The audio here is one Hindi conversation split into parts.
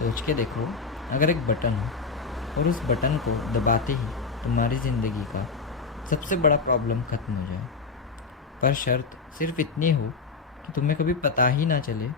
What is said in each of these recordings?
सोच के देखो, अगर एक बटन हो और उस बटन को दबाते ही तुम्हारी ज़िंदगी का सबसे बड़ा प्रॉब्लम ख़त्म हो जाए, पर शर्त सिर्फ इतनी हो कि तुम्हें कभी पता ही ना चले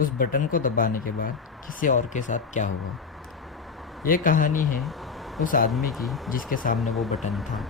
उस बटन को दबाने के बाद किसी और के साथ क्या हुआ। ये कहानी है उस आदमी की जिसके सामने वो बटन था।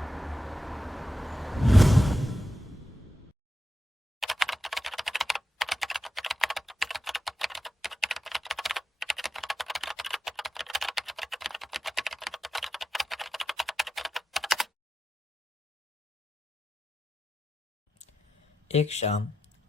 एक शाम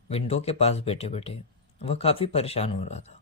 विंडो के पास बैठे बैठे वह काफ़ी परेशान हो रहा था।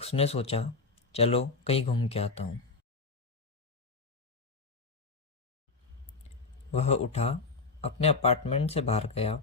उसने सोचा, चलो कहीं घूम के आता हूँ। वह उठा, अपने अपार्टमेंट से बाहर गया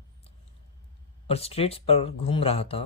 और स्ट्रीट्स पर घूम रहा था।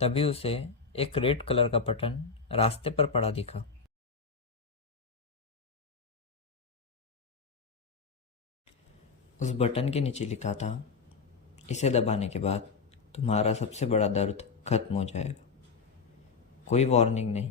तभी उसे एक रेड कलर का बटन रास्ते पर पड़ा दिखा। उस बटन के नीचे लिखा था, इसे दबाने के बाद तुम्हारा सबसे बड़ा दर्द खत्म हो जाएगा। कोई वार्निंग नहीं,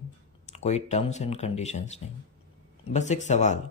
कोई टर्म्स एंड कंडीशंस नहीं, बस एक सवाल,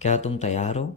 क्या तुम तैयार हो?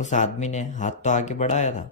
उस आदमी ने हाथ तो आगे बढ़ाया था,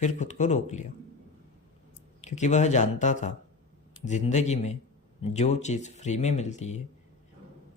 फिर खुद को रोक लिया, क्योंकि वह जानता था जिंदगी में जो चीज़ फ्री में मिलती है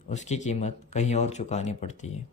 उसकी कीमत कहीं और चुकानी पड़ती है।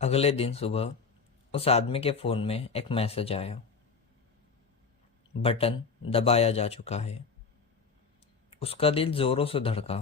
अगले दिन सुबह उस आदमी के फ़ोन में एक मैसेज आया, बटन दबाया जा चुका है। उसका दिल ज़ोरों से धड़का,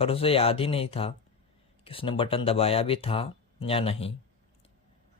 पर उसे याद ही नहीं था कि उसने बटन दबाया भी था या नहीं।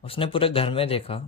उसने पूरे घर में देखा,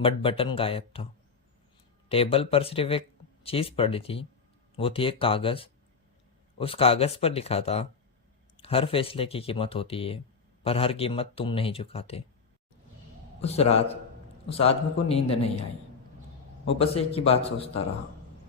बट बटन गायब था। टेबल पर सिर्फ एक चीज़ पड़ी थी, वो थी एक कागज़। उस कागज़ पर लिखा था, हर फैसले की कीमत होती है, पर हर कीमत तुम नहीं चुकाते। उस रात उस आदमी को नींद नहीं आई। वो बस एक ही बात सोचता रहा,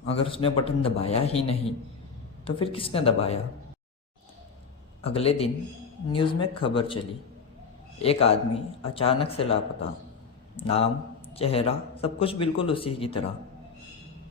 अगर उसने बटन दबाया ही नहीं तो फिर किसने दबाया। अगले दिन न्यूज़ में खबर चली, एक आदमी अचानक से लापता। नाम, चेहरा, सब कुछ बिल्कुल उसी की तरह,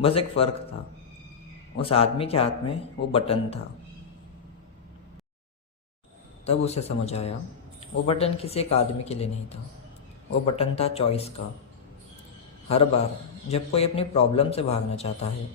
बस एक फ़र्क था, उस आदमी के हाथ में वो बटन था। तब उसे समझ आया, वो बटन किसी एक आदमी के लिए नहीं था, वो बटन था चॉइस का। हर बार जब कोई अपनी प्रॉब्लम से भागना चाहता है,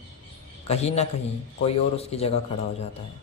कहीं ना कहीं कोई और उसकी जगह खड़ा हो जाता है।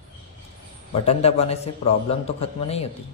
बटन दबाने से प्रॉब्लम तो ख़त्म नहीं होती,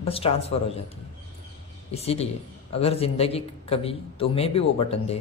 बस ट्रांसफ़र हो जाती है। इसीलिए अगर ज़िंदगी कभी तुम्हें भी वो बटन दे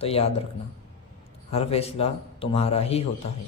तो याद रखना, हर फैसला तुम्हारा ही होता है।